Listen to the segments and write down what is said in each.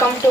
Welcome to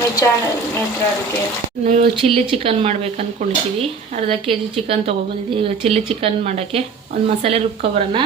my channel ನೇತ್ರ ಅಡುಗೆ. ನೀವು ಚಿಲ್ಲಿ ಚಿಕನ್ ಮಾಡ್ಬೇಕು ಅಂದ್ಕೊಂಡಿದ್ದೀವಿ. ಅರ್ಧ kg ಚಿಕನ್ ತೊಗೊಬಂದಿದ್ದೀವಿ. ಚಿಲ್ಲಿ ಚಿಕನ್ ಮಾಡೋಕ್ಕೆ ಒಂದು ಮಸಾಲೆ ರುಬ್ಕೊಬರೋಣ.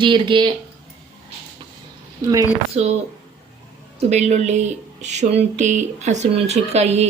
ಜೀರಿಗೆ, ಮೆಣಸು, ಬೆಳ್ಳುಳ್ಳಿ, ಶುಂಠಿ, ಹಸಿಮೆಣಸಿನ್ಕಾಯಿ,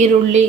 ಈರುಳ್ಳಿ,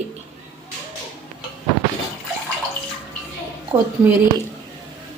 ಕೊತ್ತಂಬರಿ,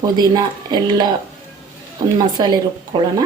ಪುದೀನ ಎಲ್ಲ ಒಂದು ಮಸಾಲೆ ರುಬ್ಕೊಳ್ಳೋಣ.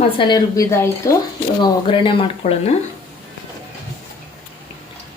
ಮಸಾಲೆ ರುಬ್ಬಿದಾಯಿತು. ಇವಾಗ ಒಗ್ಗರಣೆ ಮಾಡ್ಕೊಳ್ಳೋಣ.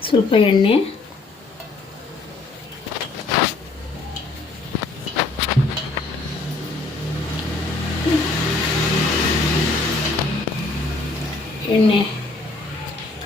ಸ್ವಲ್ಪ ಎಣ್ಣೆ,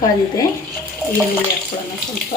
ಕಾದಿದೆ. ಈರುಳ್ಳಿ ಹಾಕ್ಕೊಳ್ಳೋಣ ಸ್ವಲ್ಪ.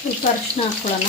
ಸ್ವಲ್ಪ ಅರಿಶಿನ ಹಾಕ್ಕೊಳ್ಳೋಣ.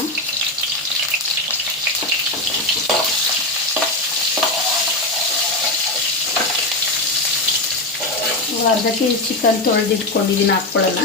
ಅರ್ಧ kg ಚಿಕನ್ ತೊಳೆದಿಟ್ಕೊಂಡಿದ್ದೀನಿ, ಹಾಕ್ಕೊಳ್ಳೋಣ.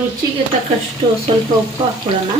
ರುಚಿಗೆ ತಕ್ಕಷ್ಟು ಸ್ವಲ್ಪ ಉಪ್ಪು ಹಾಕ್ಕೊಳ್ಳೋಣ.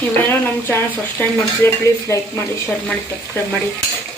ನೀವೇನೋ ನಮ್ಮ ಚಾನಲ್ ಫಸ್ಟ್ ಟೈಮ್ ಮಾಡ್ತಿದ್ರೆ ಪ್ಲೀಸ್ ಲೈಕ್ ಮಾಡಿ, ಶೇರ್ ಮಾಡಿ, ಸಬ್ಸ್ಕ್ರೈಬ್ ಮಾಡಿ.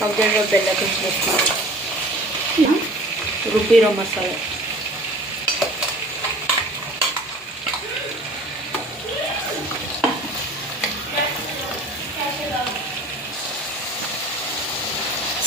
ಪಕ್ಕದಲ್ಲಿರೋ ಬೆಲ್ ಐಕಾನ್ ಪ್ರೆಸ್ ಮಾಡಿ. ರುಬ್ಬಿರೋ ಮಸಾಲೆ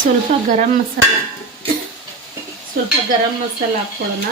ಸ್ವಲ್ಪ ಗರಂ ಮಸಾಲ ಹಾಕ್ಕೊಳ್ಳೋಣ.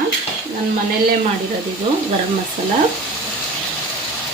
ನನ್ನ ಮನೆಯಲ್ಲೇ ಮಾಡಿರೋದು ಇದು ಗರಂ ಮಸಾಲ.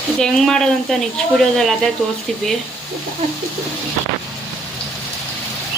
ಇದು ಹೆಂಗೆ ಮಾಡೋದಂತ ನೆಕ್ಸ್ಟ್ ವಿಡಿಯೋದಲ್ಲಿ ಅದೇ ತೋರಿಸ್ತೀವಿ.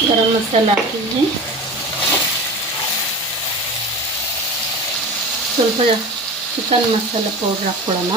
ಗರಂ ಮಸಾಲ ಹಾಕಿದ್ವಿ. ಸ್ವಲ್ಪ ಚಿಕನ್ ಮಸಾಲೆ ಪೌಡ್ರ್ ಹಾಕ್ಕೊಳ್ಳೋಣ.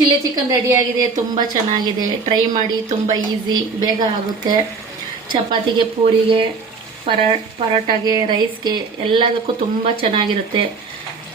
ಚಿಲ್ಲಿ ಚಿಕನ್ ರೆಡಿಯಾಗಿದೆ. ತುಂಬ ಚೆನ್ನಾಗಿದೆ. ಟ್ರೈ ಮಾಡಿ. ತುಂಬ ಈಸಿ, ಬೇಗ ಆಗುತ್ತೆ. ಚಪಾತಿಗೆ, ಪೂರಿಗೆ, ಪರೋಟಾಗೆ, ರೈಸ್ಗೆ ಎಲ್ಲದಕ್ಕೂ ತುಂಬ ಚೆನ್ನಾಗಿರುತ್ತೆ.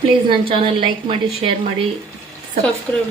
ಪ್ಲೀಸ್ ನನ್ನ ಚಾನಲ್ ಲೈಕ್ ಮಾಡಿ, ಶೇರ್ ಮಾಡಿ, ಸಬ್ಸ್ಕ್ರೈಬ್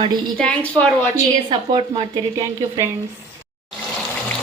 ಮಾಡಿ. Thanks for watching. ಹೀಗೆ ಸಪೋರ್ಟ್ ಮಾಡ್ತೀರಿ. Thank you friends.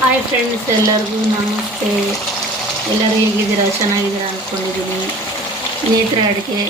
Hi friends, ಎಲ್ಲರಿಗೂ ನಮಸ್ತೆ. ಎಲ್ಲರೂ ಹೇಗಿದ್ದೀರಾ? ಚೆನ್ನಾಗಿದ್ದೀರಾ ಅಂದ್ಕೊಂಡಿದ್ದೀನಿ. ನೇತ್ರ ಅಡುಗೆ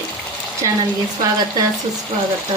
ಚಾನಲ್ಗೆ ಸ್ವಾಗತ, ಸುಸ್ವಾಗತ.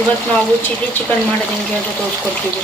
ಇವತ್ತು ನಾವು ಚಿಲ್ಲಿ ಚಿಕನ್ ಮಾಡೋದು ಹೆಂಗೆ ಅಂತ ತೋರಿಸ್ಕೊಡ್ತೀವಿ.